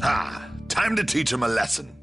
Ah, time to teach him a lesson.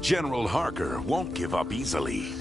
General Harker won't give up easily.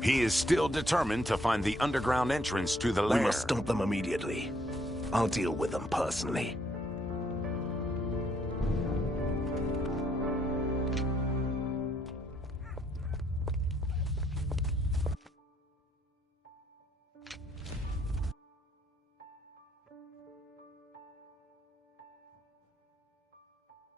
He is still determined to find the underground entrance to the lair. We must stop them immediately. I'll deal with them personally.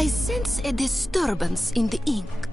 I sense a disturbance in the ink.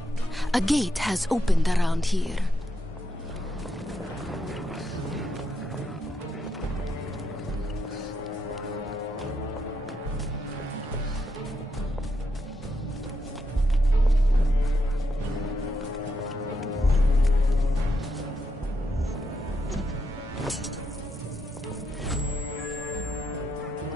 A gate has opened around here.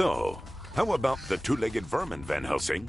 So, how about the two-legged vermin, Van Helsing?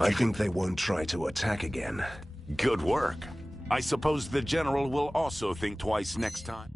I think they won't try to attack again. Good work. I suppose the General will also think twice next time.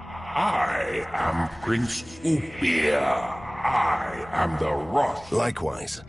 I am Prince Upia. I am the Wrath. Likewise.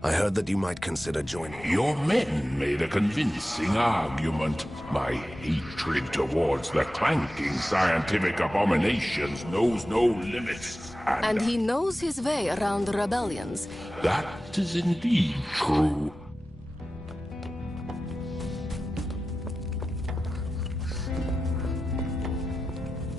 I heard that you might consider joining. Your men made a convincing argument. My hatred towards the clanking scientific abominations knows no limits. And he knows his way around rebellions. That is indeed true.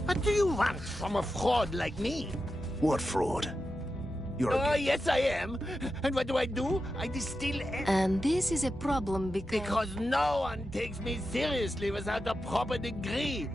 What do you want from a fraud like me? What fraud? You're Oh, yes, I am. And what do? I distill And this is a problem because no one takes me seriously without a proper degree.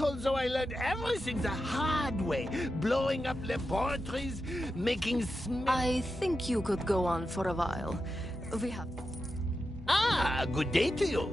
Also, I learned everything the hard way. Blowing up laboratories, making I think you could go on for a while. We have... Ah, good day to you.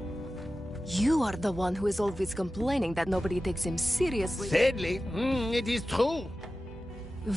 You are the one who is always complaining that nobody takes him seriously. Sadly, it is true.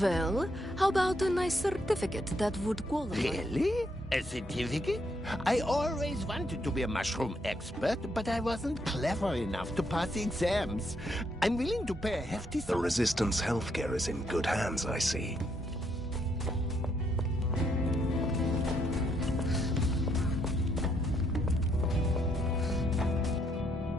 Well, how about a nice certificate that would qualify? Really? A certificate? I always wanted to be a mushroom expert, but I wasn't clever enough to pass the exams. I'm willing to pay a hefty The Resistance healthcare is in good hands, I see.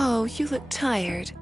Oh, you look tired.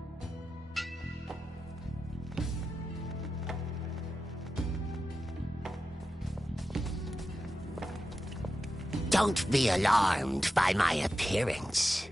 Don't be alarmed by my appearance.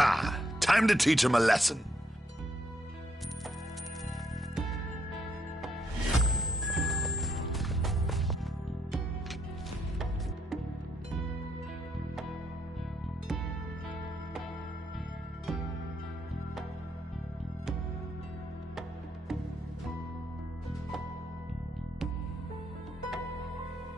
Ah, time to teach him a lesson.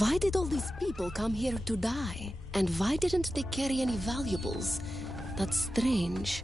Why did all these people come here to die? And why didn't they carry any valuables? That's strange.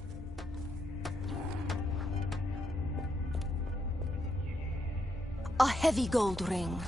A heavy gold ring.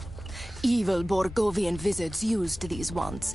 Evil Borgovian wizards used these once.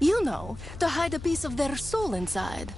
You know, to hide a piece of their soul inside.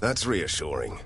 That's reassuring.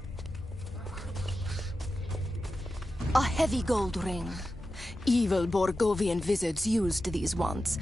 A heavy gold ring. Evil Borgovian wizards used these once.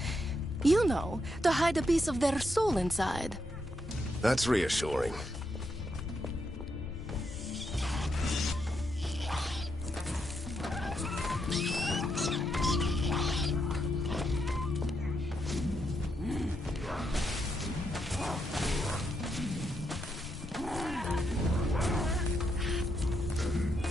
You know, to hide a piece of their soul inside. That's reassuring.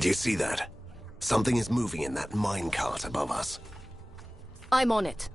Did you see that? Something is moving in that minecart above us. I'm on it.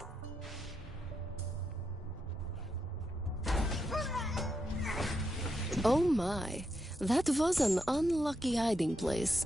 Oh my, that was an unlucky hiding place.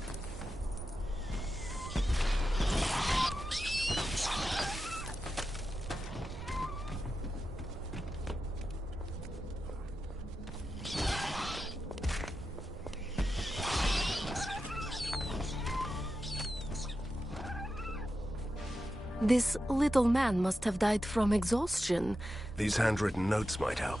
This little man must have died from exhaustion. These handwritten notes might help.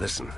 Listen.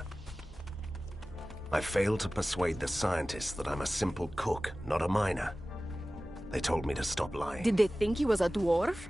I failed to persuade the scientists that I'm a simple cook, not a miner. They told me to stop lying. Did they think he was a dwarf?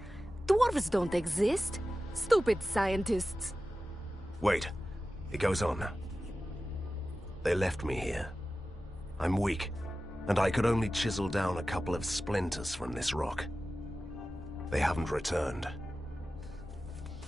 Dwarves don't exist. Stupid scientists. Wait. It goes on. They left me here. I'm weak, and I could only chisel down a couple of splinters from this rock. They haven't returned.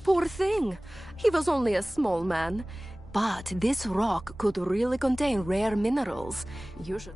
Poor thing. He was only a small man. But this rock could really contain rare minerals. You should...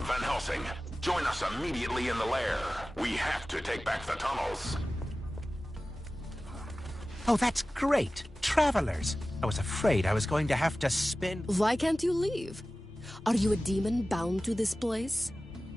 Van Helsing, join us immediately in the lair. We have to take back the tunnels. Oh, that's great. Travelers. I was afraid I was going to have to spin... Why can't you leave? Are you a demon bound to this place?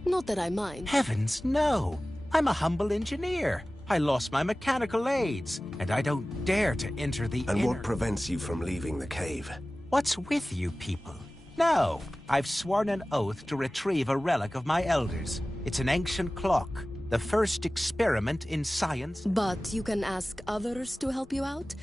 Not that I mind. Heavens, no. I'm a humble engineer. I lost my mechanical aids, and I don't dare to enter the And inner... what prevents you from leaving the cave? What's with you people? No, I've sworn an oath to retrieve a relic of my elders. It's an ancient clock, the first experiment in science. But you can ask others to help you out?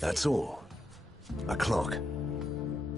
That's all. A clock.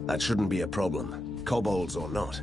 That shouldn't be a problem, kobolds or not.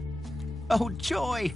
Oh, joy!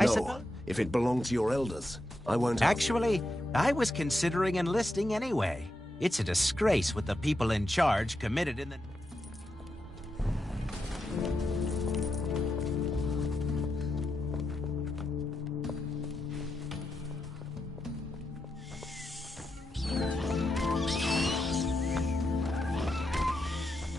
I No, suppose... if it belonged to your elders, I won't... Actually, I was considering enlisting anyway. It's a disgrace what the people in charge committed in the...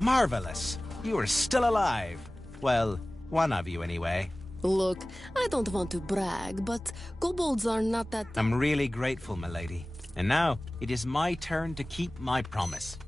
Marvelous. You are still alive. Well, one of you anyway. Look, I don't want to brag, but kobolds are not that... I'm really grateful, milady. And now, it is my turn to keep my promise.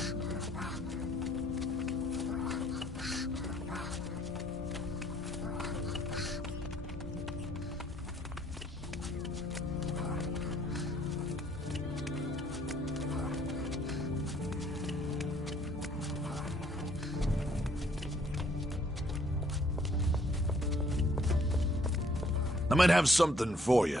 I might have something for you.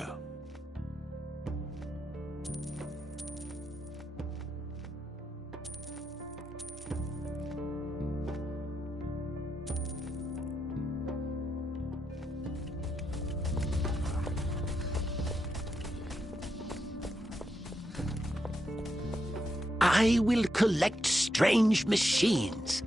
I will collect strange machines.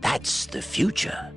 That's the future.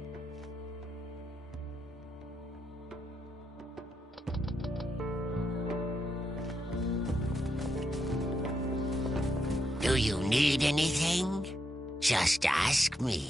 Do you need anything? Just ask me.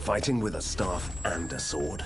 Fighting with a staff and a sword?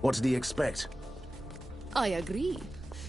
What did he expect? I agree.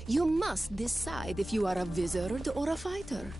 You must decide if you are a wizard or a fighter.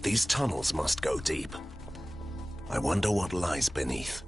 These tunnels must go deep. I wonder what lies beneath.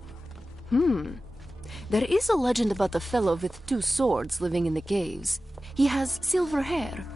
There is a legend about a fellow with 2 swords living in the caves. He has silver hair.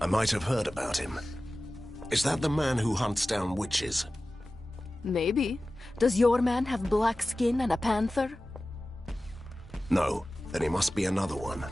I might have heard about him. Is that the man who hunts down witches? Maybe. Does your man have black skin and a panther? No, then he must be another one.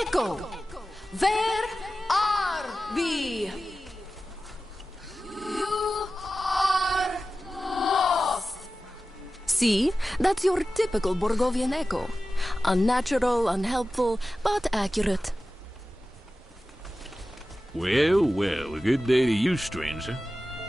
Echo! Where are we? You are lost! See? That's your typical Borgovian echo. Unnatural, unhelpful, but accurate. Well, well, a good day to you, stranger.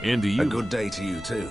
And to you. A good day to you, too.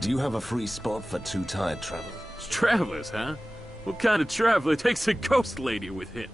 Do you have a free spot for two tired travelers? Travelers, huh? What kind of traveler takes a ghost lady with him?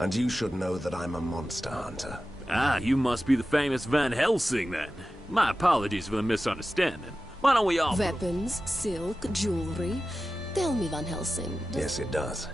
And you should know that I'm a monster hunter. Ah, you must be the famous Van Helsing, then. My apologies for the misunderstanding. Why don't we all... Weapons, silk, jewelry. Tell me, Van Helsing. Yes, it does.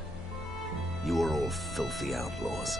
You are all filthy outlaws.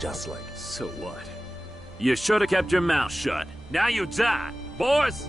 Just like... So what? You should have kept your mouth shut. Now you die, boys!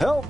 Help!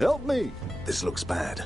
Help me! This looks bad.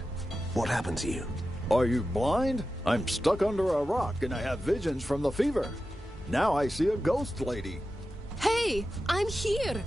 What happened to you? Are you blind? I'm stuck under a rock and I have visions from the fever. Now I see a ghost lady. Hey, I'm here!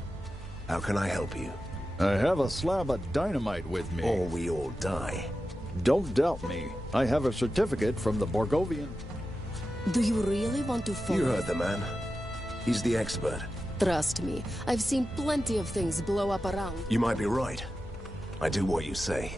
How can I help you? I have a slab of dynamite with me. Or we all die. Don't doubt me. I have a certificate from the Borgovian. Do you really want to follow? You heard the man. He's the expert. Trust me, I've seen plenty of things blow up around. You might be right. I do what you say.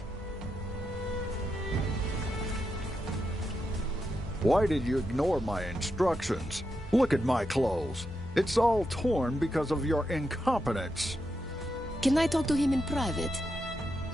Why did you ignore my instructions? Look at my clothes. It's all torn because of your incompetence. Can I talk to him in private?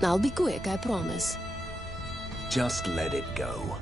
I'll be quick, I promise. Just let it go.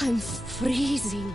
I'm freezing.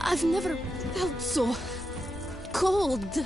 I've never felt so cold.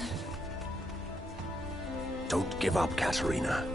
Don't give up, Katerina.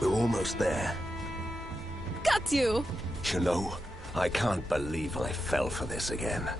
We're almost there. Got you! You know, I can't believe I fell for this again.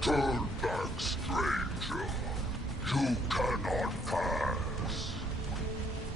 Turn back, stranger. You cannot pass.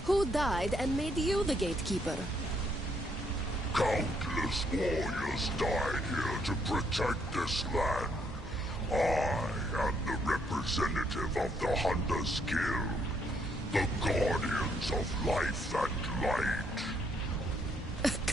Who died and made you the gatekeeper? Countless warriors died here to protect this land. I am the representative of the Hunters Guild, the guardians of life and light.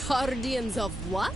Guardians of what?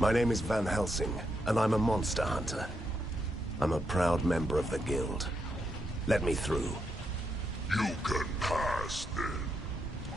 My name is Van Helsing, and I'm a monster hunter. I'm a proud member of the guild. Let me through. You can pass then,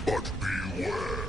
but beware.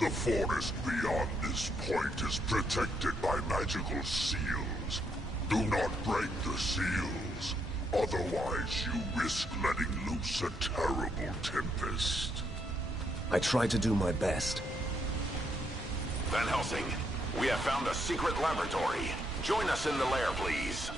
The forest beyond this point is protected by magical seals. Do not break the seals, otherwise you risk letting loose a terrible tempest. I try to do my best. Van Helsing, we have found a secret laboratory. Join us in the lair, please.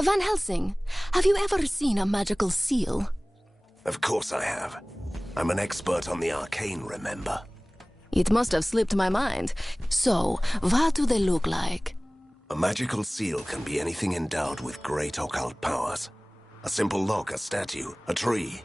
Van Helsing, have you ever seen a magical seal? Of course I have. I'm an expert on the arcane, remember? It must have slipped my mind. So, what do they look like? A magical seal can be anything endowed with great occult powers. A simple lock, a statue, a tree.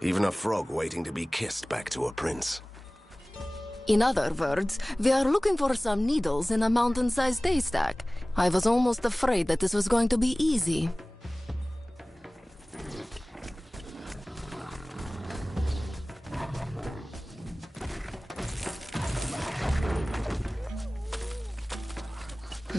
Even a frog waiting to be kissed back to a prince. In other words, we are looking for some needles in a mountain-sized haystack. I was almost afraid that this was going to be easy.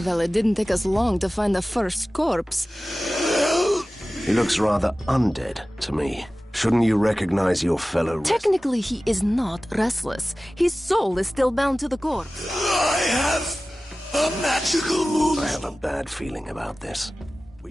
Well, it didn't take us long to find the first corpse. He looks rather undead to me. Shouldn't you recognize your fellow... Technically, he is not restless. His soul is still bound to the corpse. I have a magical move. I have a bad feeling about this.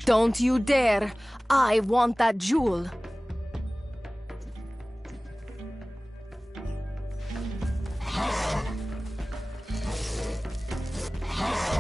Don't you dare! I want that jewel.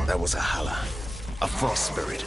That was a Hala, a frost spirit.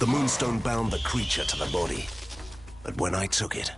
The moonstone bound the creature to the body. But when I took it,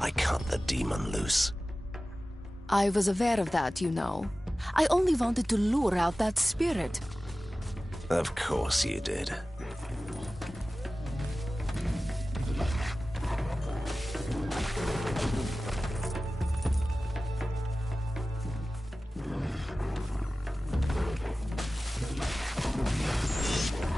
I cut the demon loose. I was aware of that, you know. I only wanted to lure out that spirit. Of course you did.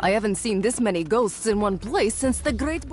I haven't seen this many ghosts in one place since the Great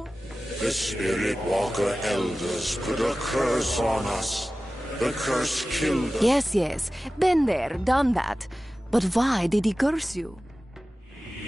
The Spirit Walker Elders put a curse on us. The curse killed us. Yes. Been there, done that. But why did he curse you?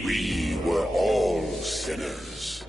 We were all sinners.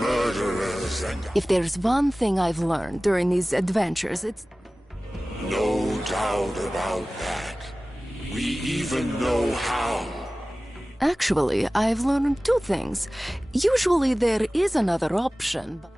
Murderers and... If there's one thing I've learned during these adventures, it's... No doubt about that. We even know how. Actually, I've learned two things. Usually there is another option, but...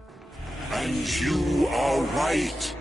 And you are right.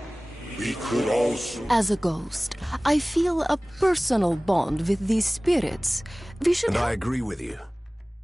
We could also... As a ghost, I feel a personal bond with these spirits. We should... And I agree with you.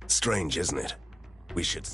Strange, isn't it? We should...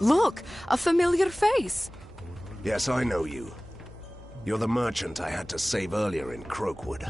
Look, a familiar face. Yes, I know you. You're the merchant I had to save earlier in Croakwood.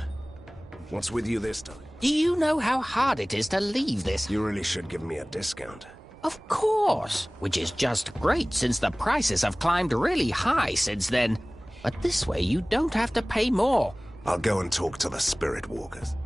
What's with you this time? Do you know how hard it is to leave this? You really should give me a discount. Of course, which is just great since the prices have climbed really high since then. But this way you don't have to pay more. I'll go and talk to the Spirit Walkers.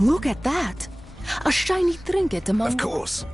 Look at that. A shiny trinket among... Of course.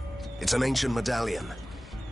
It's an ancient medallion.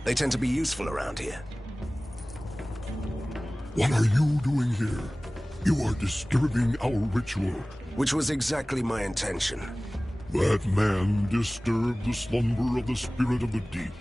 They tend to be useful around here. What are you doing here? You are disturbing our ritual. Which was exactly my intention. That man disturbed the slumber of the spirit of the deep.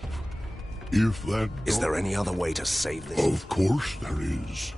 If that... Is there any other way to save this? Of course there is.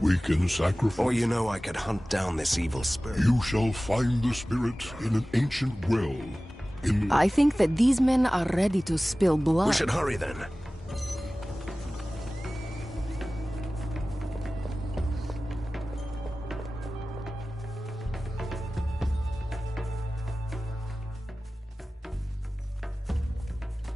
We can sacrifice... Or you know I could hunt down this evil spirit. You shall find the spirit in an ancient well. I think that these men are ready to spill blood. We should hurry then.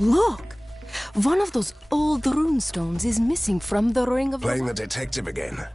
Look! One of those old runestones is missing from the Ring of... Playing the detective again.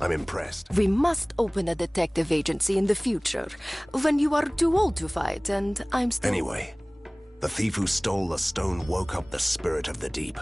I'm impressed. We must open a detective agency in the future, when you are too old to fight, and I'm still... Anyway, the thief who stole the stone woke up the spirit of the deep.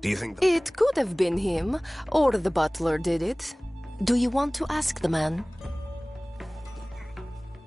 Do you think... It could have been him, or the butler did it. Do you want to ask the man?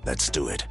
Let's do it.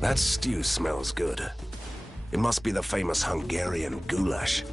That stew smells good. It must be the famous Hungarian goulash.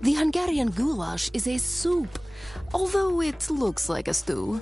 The Hungarian goulash is a soup, although it looks like a stew.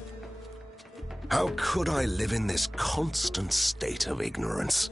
How could I live in this constant state of ignorance?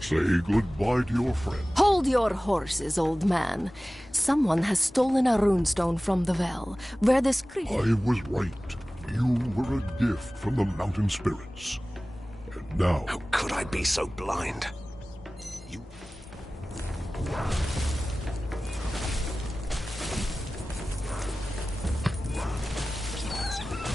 Say goodbye to your friend. Hold your horses, old man. Someone has stolen a runestone from the well, where the script... I was right. You were a gift from the mountain spirits. And now... How could I be so blind? You...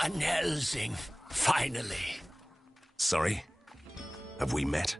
Van Helsing, finally. Sorry? Have we met?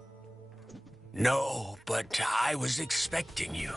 No, but I was expecting you.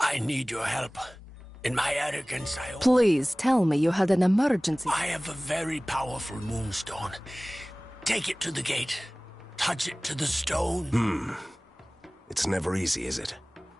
I need your help. In my arrogance, Please tell me you had an emergency. I have a very powerful moonstone. Take it to the gate. Touch it to the stone. It's never easy, is it?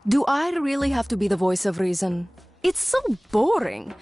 Do I really have to be the voice of reason? It's so boring.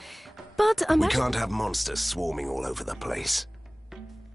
But we can't have monsters swarming all over the place.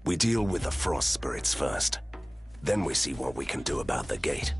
We deal with the frost spirits first. Then we see what we can do about the gate.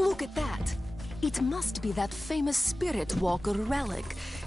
Look at that. It must be that famous Spirit Walker relic.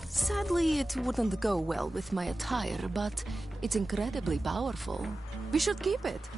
Sadly, it wouldn't go well with my attire, but it's incredibly powerful. We should keep it.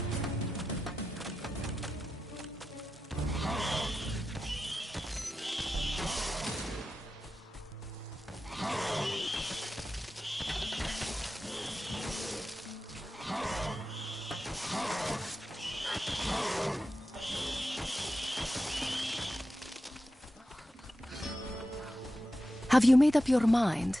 Have you made up your mind?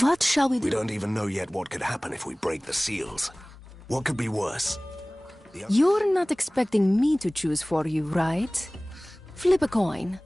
What shall we do? We don't even know yet what could happen if we break the seals. What could be worse? You're not expecting me to choose for you, right? Flip a coin.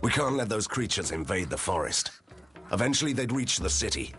We can't let those creatures invade the forest. Eventually they'd reach the city.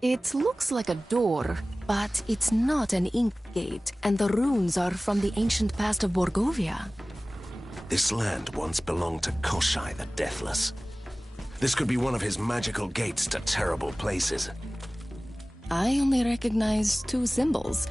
It looks like a door, but it's not an ink gate, and the runes are from the ancient past of Borgovia. This land once belonged to Koshai the Deathless. This could be one of his magical gates to terrible places. I only recognize two symbols.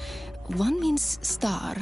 One means star,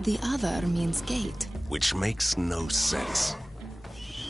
the other means gate. Which makes no sense.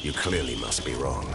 You clearly must be wrong.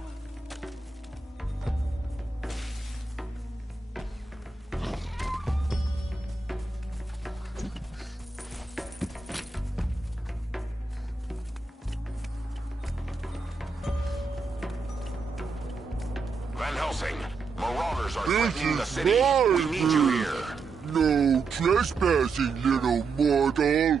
are This threatening the is city. my We need you here. No trespassing, little mortal.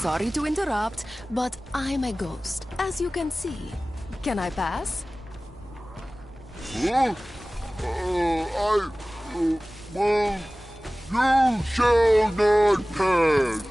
Sorry to interrupt, but I'm a ghost, as you can see. Can I pass? Huh? Well, you shall not pass.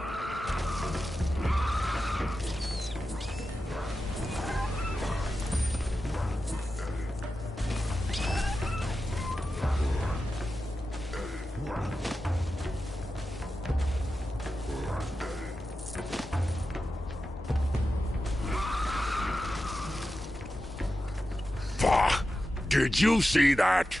Did you see that?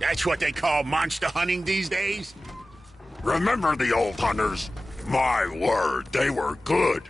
That's what they call monster hunting these days? Remember the old hunters? My word, they were good.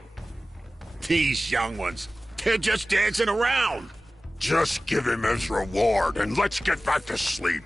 These young ones, they're just dancing around. Just give him his reward and let's get back to sleep.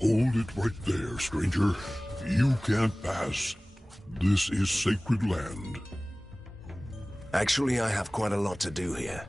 Hold it right there, stranger. You can't pass. This is sacred land. Actually, I have quite a lot to do here.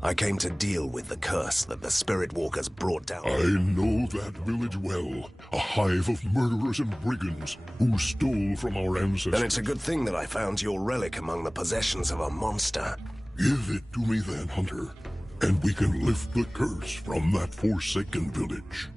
I came to deal with the curse that the Spirit Walkers brought down. I know that village well. A hive of murderers and brigands who stole from our ancestors. Then it's a good thing that I found your relic among the possessions of a monster. Give it to me then, Hunter, and we can lift the curse from that forsaken village.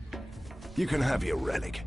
You can have your relic.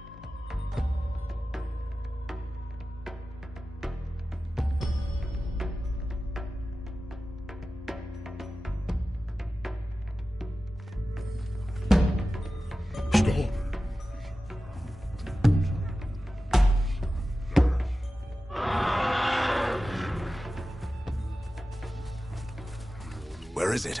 Where is it?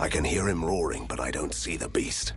I can hear him roaring, but I don't see the beast.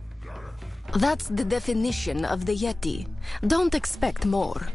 That's the definition of the Yeti. Don't expect more.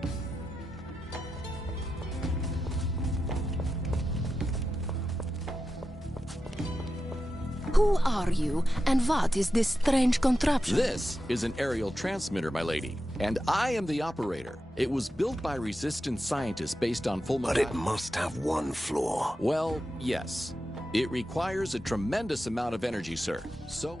Who are you, and what is this strange contraption? This is an aerial transmitter, my lady, and I am the operator. It was built by resistance scientists based on full... But it must have one flaw. Well, yes. It requires a tremendous amount of energy, sir. So...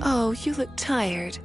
Oh, you look tired.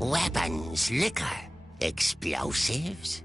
Weapons, liquor, explosives.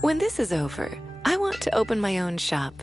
When this is over, I want to open my own shop.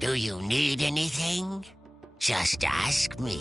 Do you need anything? Just ask me.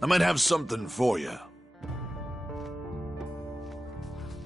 I might have something for you.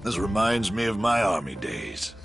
This reminds me of my army days.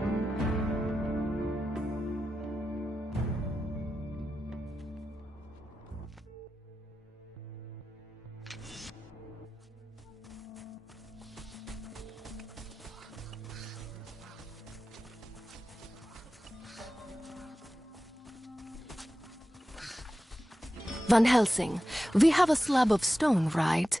Van Helsing, We have a slab of stone, right?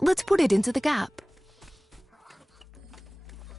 Let's put it into the gap.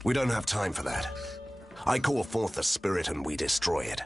We don't have time for that. I call forth the spirit and we destroy it.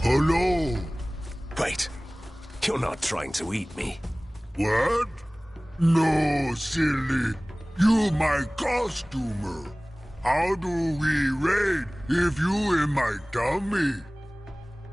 Hello? Wait. You're not trying to eat me. What? No, silly. You my costumer. How do we raid if you in my tummy?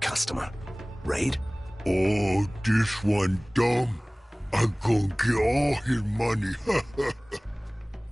Customer. Raid? Oh, this one dumb. I'm gonna get all his money.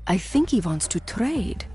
I think he wants to trade.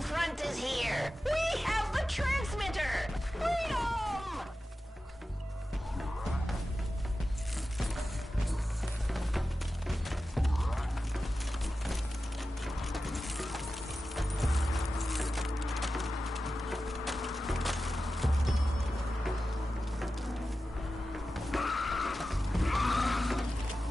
Front is here. We have the transmitter. Freedom!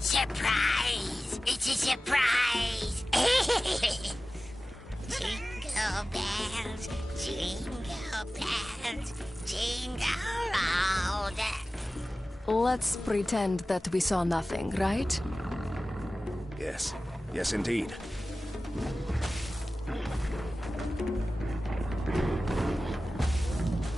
Surprise! It's a surprise! Jingle bells, jingle bells, jingle all the... Let's pretend that we saw nothing, right? Yes. Yes, indeed.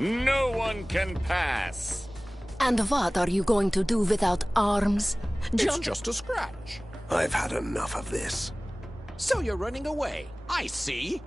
No one can pass. And what are you going to do without arms? It's just a scratch. I've had enough of this. So you're running away. I see.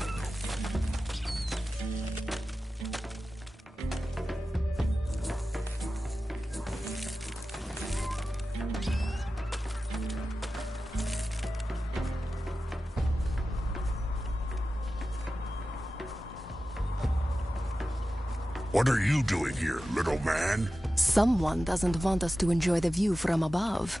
What are you doing here, little man? Someone doesn't want us to enjoy the view from above.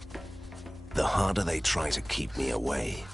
The harder they try to keep me away,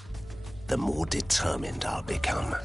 the more determined I'll become.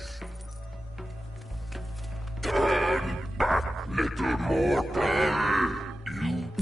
Turn back, little mortal.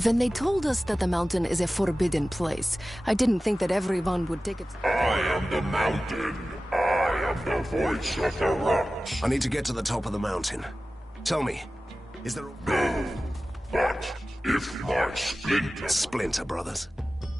When they told us that the mountain is a forbidden place, I didn't think that everyone would take it. I am the mountain. I am the voice of the rocks. I need to get to the top of the mountain. Tell me, is there a... No, but if my Splinter... Splinter Brothers?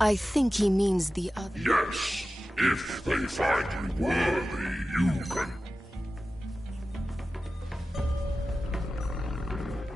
I think he means the other... Yes, if they find you worthy, you can...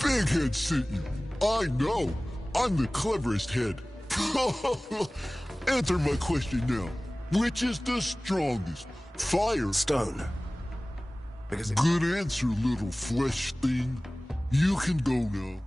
Big Head sent you. I know. I'm the cleverest head. Answer my question now. Which is the strongest? Fire? Stone. Because Good answer, little flesh thing. You can go now.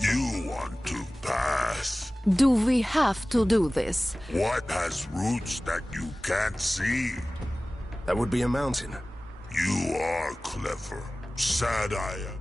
You want to pass? Do we have to do this? What has roots that you can't see? That would be a mountain. You are clever. Sad I am.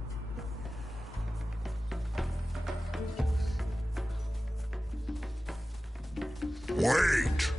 Wait!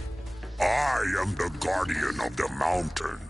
I am the guardian of the mountain.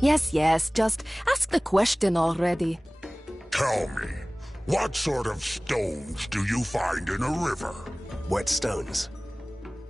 Yes, just ask the question already. Tell me, what sort of stones do you find in a river? Wet stones.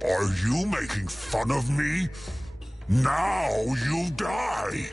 Are you making fun of me? Now you die!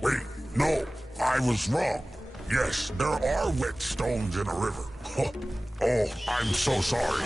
Wait, no, I was wrong. Yes, there are wet stones in a river. Oh, I'm so sorry.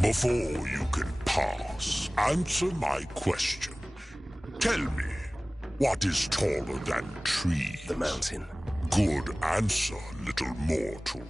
Before you can pass, answer my question. Tell me, what is taller than trees? The mountain. Good answer, little mortal.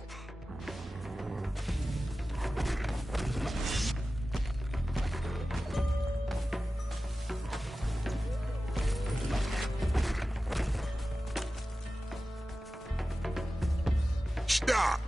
Stop!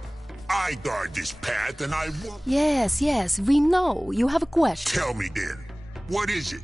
I guard this path and I won't... Yes, we know. You have a question. Tell me then, what is it?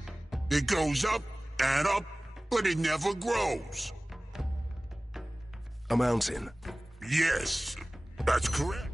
It goes up and up, but it never grows. A mountain. Yes, that's correct.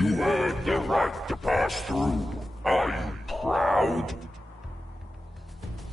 You had the right to pass through. Are you proud?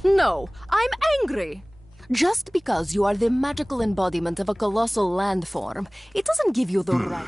No, I'm angry. Just because you are the magical embodiment of a colossal landform, it doesn't give you the right.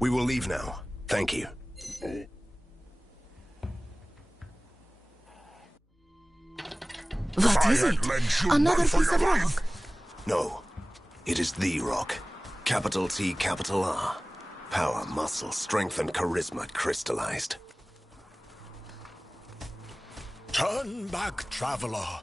We will leave now. Thank you. What is it? Another piece of rock? No. It is the rock. Capital T, capital R. Power, muscle, strength, and charisma crystallized. Turn back, traveler.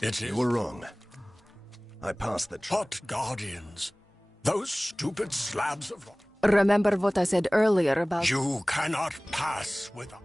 It is... You were wrong. I passed the... What guardians? Those stupid slabs of rock. Remember what I said earlier about... You cannot pass without...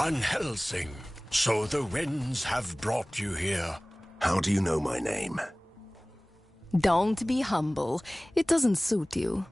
Van Helsing. So the winds have brought you here. How do you know my name? Don't be humble. It doesn't suit you.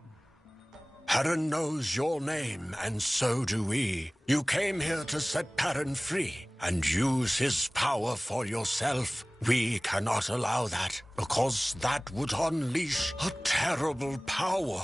Perrin knows your name, and so do we. You came here to set Perrin free, and use his power for yourself. We cannot allow that, because that would unleash a terrible power.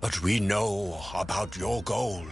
But we know about your goal,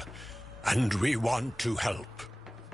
and we want to help.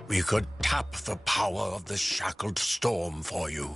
We could tap the power of the shackled storm for you.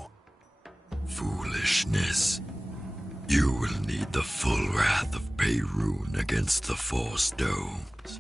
Foolishness. You will need the full wrath of Beirun against the Four Stones.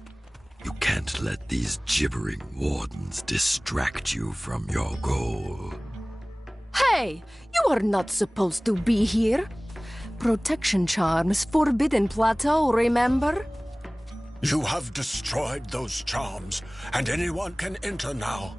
You can't let these gibbering wardens distract you from your goal. Hey! You are not supposed to be here! Protection charms, Forbidden Plateau, remember? You have destroyed those charms, and anyone can enter now.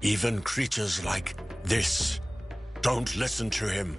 Even creatures like this. Don't listen to him.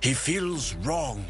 He feels wrong.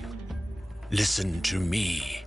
Listen to me.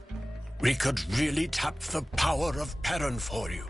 We could really tap the power of Perrin for you.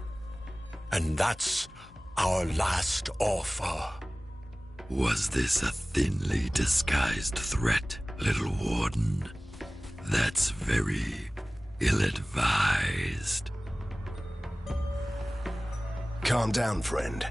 And that's our last offer. Was this a thinly disguised threat, little warden? That's very ill-advised. Calm down, friend.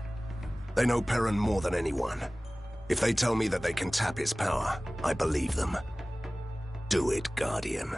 They know Perrin more than anyone. If they tell me that they can tap his power, I believe them. Do it, Guardian.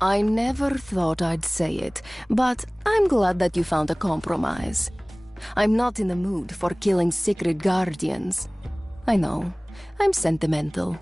I never thought I'd say it, but I'm glad that you found a compromise. I'm not in the mood for killing secret guardians. I know, I'm sentimental.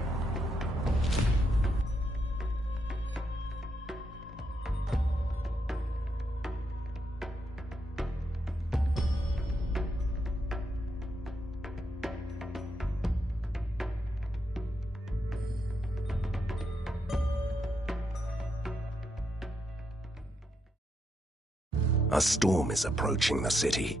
A storm is approaching the city.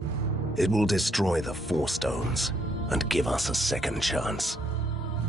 It will destroy the Four Stones and give us a second chance.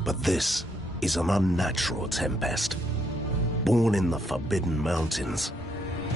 But this is an unnatural tempest. Born in the Forbidden Mountains,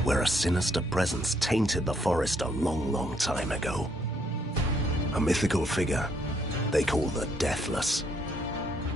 where a sinister presence tainted the forest a long, long time ago. A mythical figure they call the Deathless.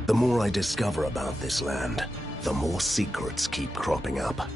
The more I discover about this land, the more secrets keep cropping up.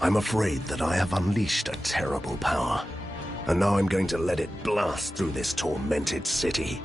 I'm afraid that I have unleashed a terrible power, and now I'm going to let it blast through this tormented city.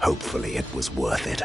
Hopefully it was worth it.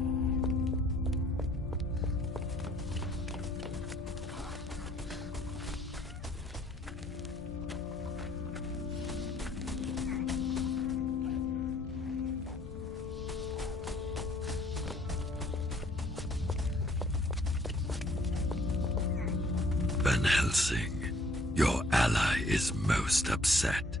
Van Helsing, your ally is most upset.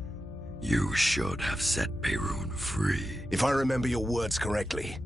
You should have set Beirun free. If I remember your words correctly,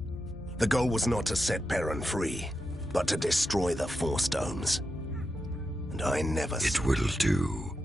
the goal was not to set Perrin free, but to destroy the Four Stones. And I never... It will do,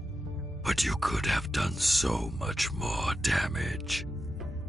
but you could have done so much more damage.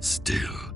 Still,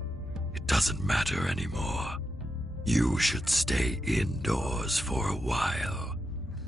it doesn't matter anymore. You should stay indoors for a while.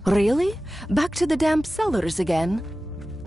Really? Back to the damp cellars again?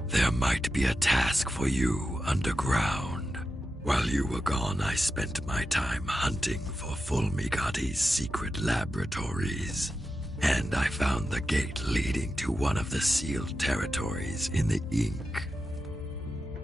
There might be a task for you underground. While you were gone, I spent my time hunting for Fulmigati's secret laboratories. And I found the gate leading to one of the sealed territories in the ink.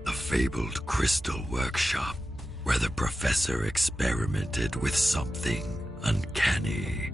The fabled crystal workshop, where the professor experimented with something uncanny.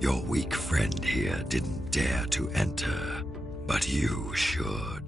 Your weak friend here didn't dare to enter, but you should.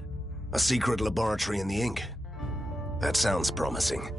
A secret laboratory in the ink? That sounds promising.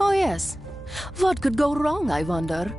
Oh yes. What could go wrong, I wonder?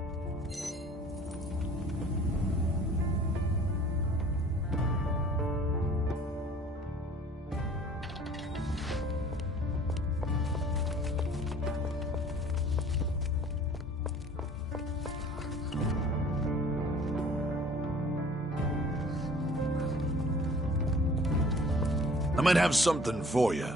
I might have something for you.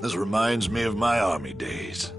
This reminds me of my army days.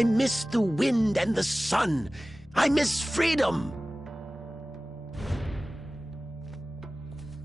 I miss the wind and the sun. I miss freedom.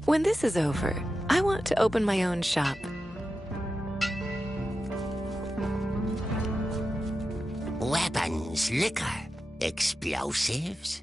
When this is over, I want to open my own shop. Weapons, liquor, explosives.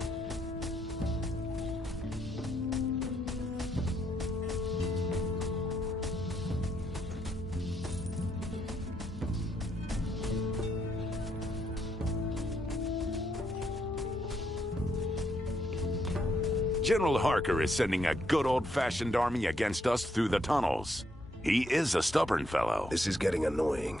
General Harker is sending a good old-fashioned army against us through the tunnels. He is a stubborn fellow. This is getting annoying.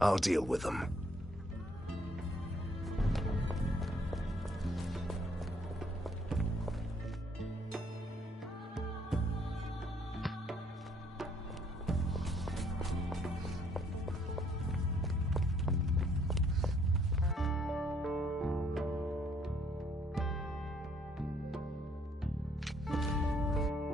I'll deal with them.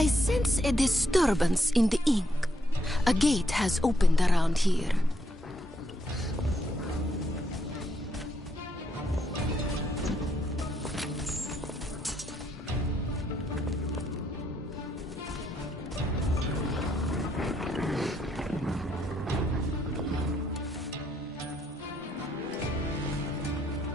I sense a disturbance in the ink. A gate has opened around here.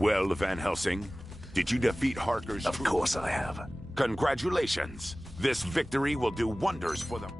Well, Van Helsing, did you defeat Harker's Of course I have. Congratulations. This victory will do wonders for them.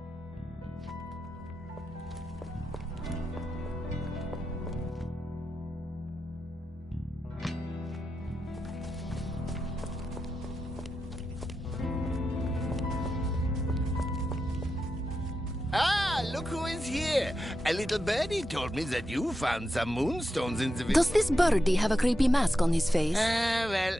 Ah, look who is here. A little birdie told me that you found some moonstones in the village. Does this birdie have a creepy mask on his face?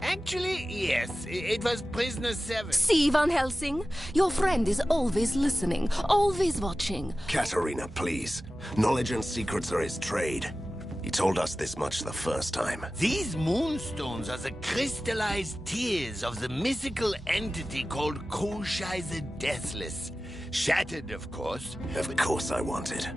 Actually, yes. It was prisoner 7. See, Van Helsing? Your friend is always listening, always watching. Katarina, please. Knowledge and secrets are his trade. He told us this much the first time. These moonstones are the crystallized tears of the mythical entity called Koshai the Deathless. Shattered, of course. Of course I want it.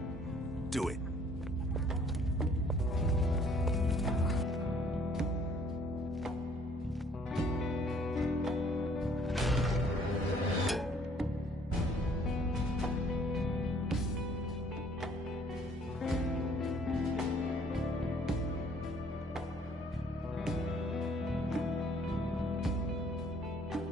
Do it.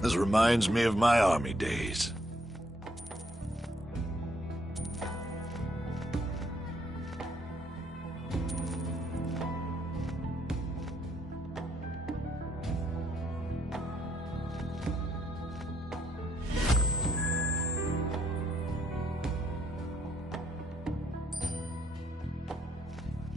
This reminds me of my army days.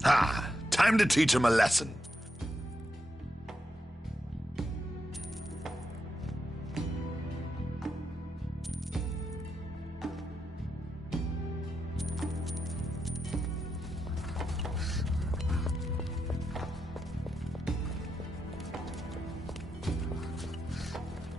Ah, time to teach him a lesson.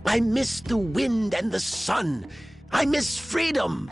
I miss the wind and the sun. I miss freedom.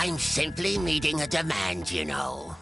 I'm simply meeting a demand, you know.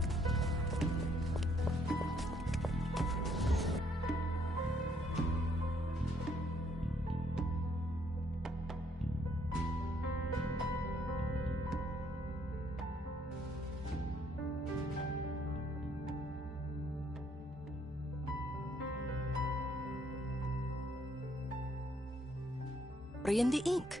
In the ink.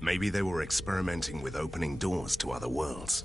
Maybe they were experimenting with opening doors to other worlds.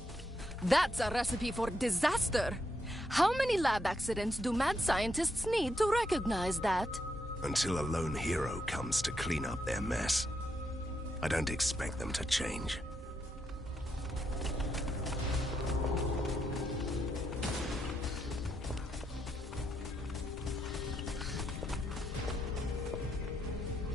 That's a recipe for disaster. How many lab accidents do mad scientists need to recognize that? Until a lone hero comes to clean up their mess. I don't expect them to change.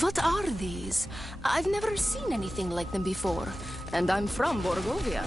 What are these? I've never seen anything like them before. And I'm from Borgovia.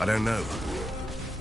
I don't know.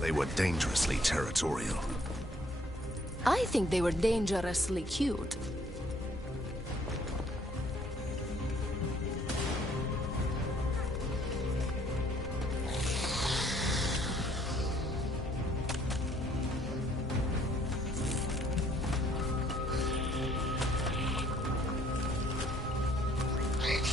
They were dangerously territorial. I think they were dangerously cute.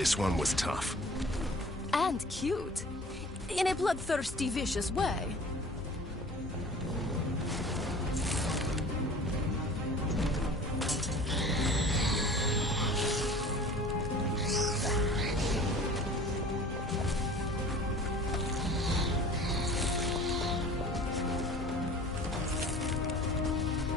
This one was tough. And cute. In a bloodthirsty, vicious way.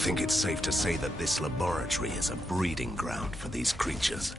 I think it's safe to say that this laboratory is a breeding ground for these creatures.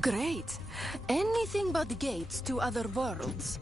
Great. Anything but the gates to other worlds.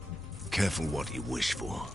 Careful what you wish for.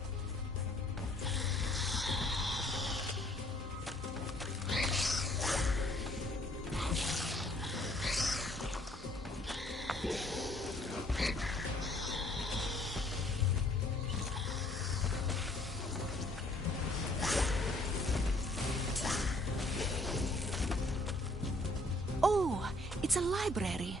It's a library.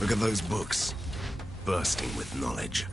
Look at those books. Bursting with knowledge.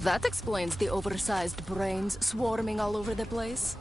That explains the oversized brains swarming all over the place.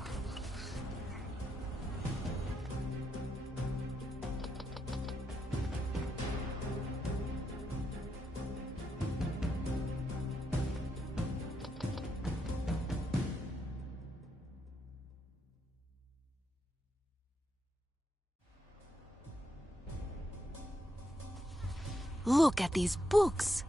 Look at these books.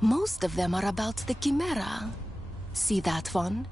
Most of them are about the Chimera. See that one?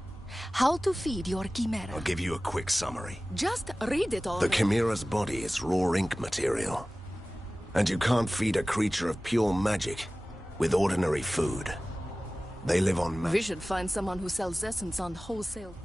How to feed your Chimera. I'll give you a quick summary. Just read it all. The Chimera's body is raw ink material. And you can't feed a creature of pure magic with ordinary food. They live on We should find someone who sells essence on wholesale.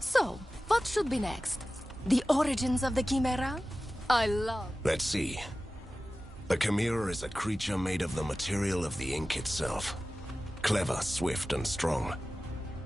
So, what should be next? The origins of the Chimera? I love... Let's see. The Chimera is a creature made of the material of the ink itself. Clever, swift, and strong.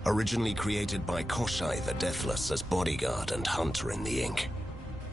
Originally created by Koshai the Deathless as bodyguard and hunter in the ink.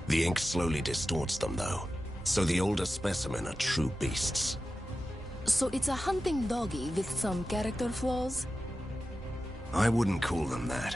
The ink slowly distorts them, though, so the older specimen are true beasts. So it's a hunting doggy with some character flaws? I wouldn't call them that.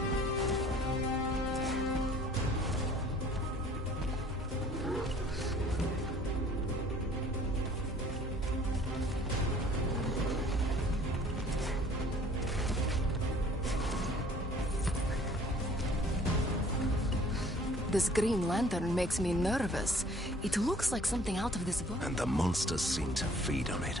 This green lantern makes me nervous. It looks like something out of this book. And the monsters seem to feed on it.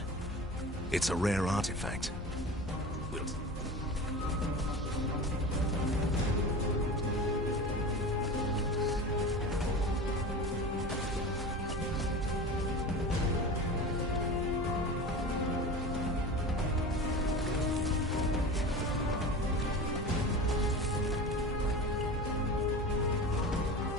It's a rare artifact.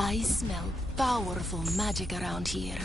I smell powerful magic around here.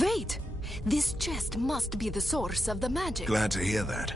Wait! This chest must be the source of the magic. Glad to hear that.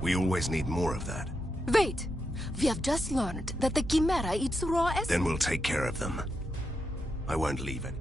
We always need more of that. Wait! We have just learned that the Chimera eats raw essence. Then we'll take care of them. I won't leave it.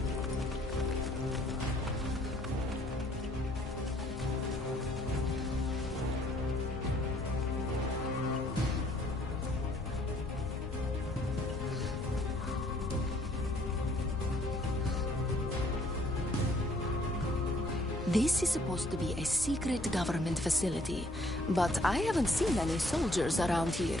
This is supposed to be a secret government facility, but I haven't seen any soldiers around here.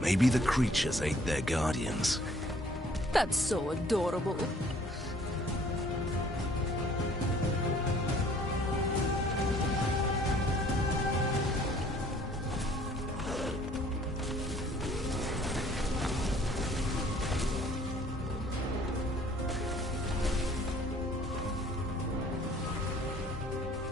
Maybe the creatures ate their guardians. That's so adorable.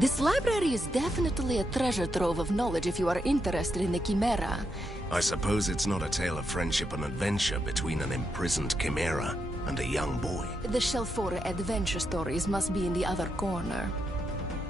This library is definitely a treasure trove of knowledge if you are interested in the Chimera. I suppose it's not a tale of friendship and adventure between an imprisoned Chimera and a young boy. The shelf for adventure stories must be in the other corner.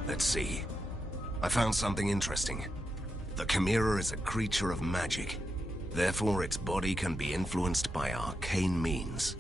Let's see. I found something interesting. The Chimera is a creature of magic. Therefore, its body can be influenced by arcane means.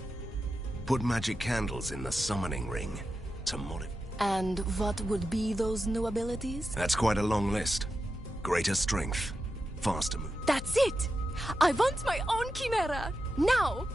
Put magic candles in the summoning ring to modify. And what would be those new abilities? That's quite a long list. Greater strength, faster move. That's it! I want my own Chimera! Now!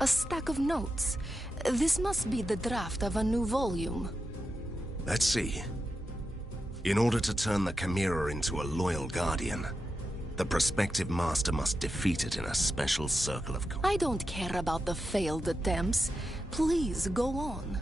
A stack of notes. This must be the draft of a new volume. Let's see. In order to turn the Chimera into a loyal guardian, the prospective master must defeat it in a special circle of... I don't care about the failed attempts. Please, go on.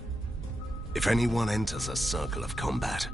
If anyone enters a circle of combat,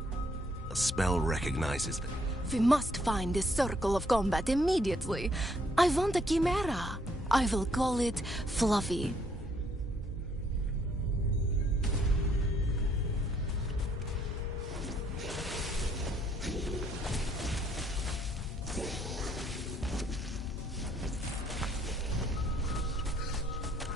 the spell recognizes them. We must find this circle of combat immediately. I want a Chimera. I will call it Fluffy.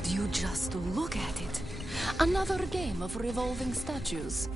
Would you just look at it? Another game of revolving statues.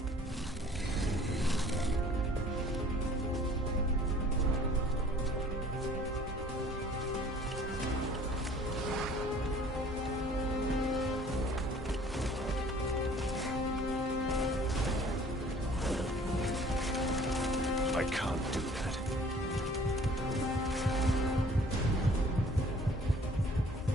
I can't do that.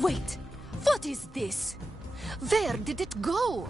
Wait, what is this? Where did it go?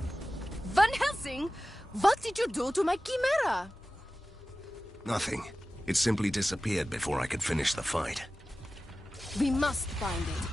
Van Helsing, what did you do to my chimera? Nothing. It simply disappeared before I could finish the fight. We must find it.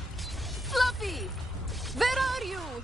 Fluffy! Where are you?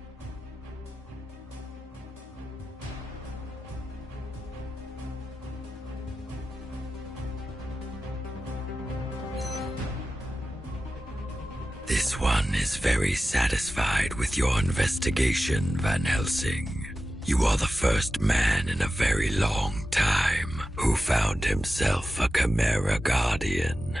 This one is very satisfied with your investigation, Van Helsing. You are the first man in a very long time who found himself a Chimera Guardian.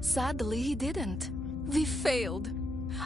Sadly, he didn't. We failed.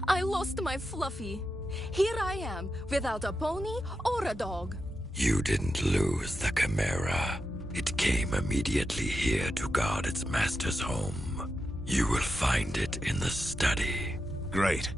I lost my Fluffy. Here I am, without a pony or a dog. You didn't lose the Chimera. It came immediately here to guard its master's home. You will find it in the study. Great.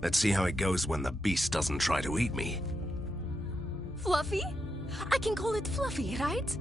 Let's see how it goes when the beast doesn't try to eat me. Fluffy? I can call it Fluffy, right?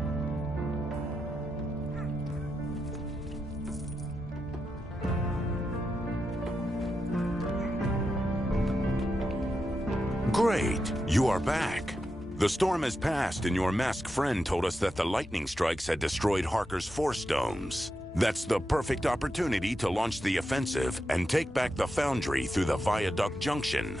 Great, you are back. The storm has passed and your masked friend told us that the lightning strikes had destroyed Harker's force domes. That's the perfect opportunity to launch the offensive and take back the foundry through the Viaduct Junction.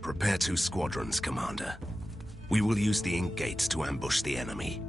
Prepare 2 squadrons, Commander. We will use the ink gates to ambush the enemy.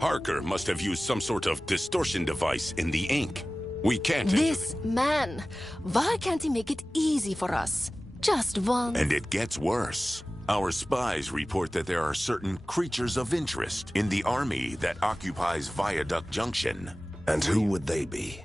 Harker must have used some sort of distortion device in the ink. We can't... This man, why can't he make it easy for us? Just one... And it gets worse. Our spies report that there are certain creatures of interest in the army that occupies Viaduct Junction. And who would they be?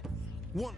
One...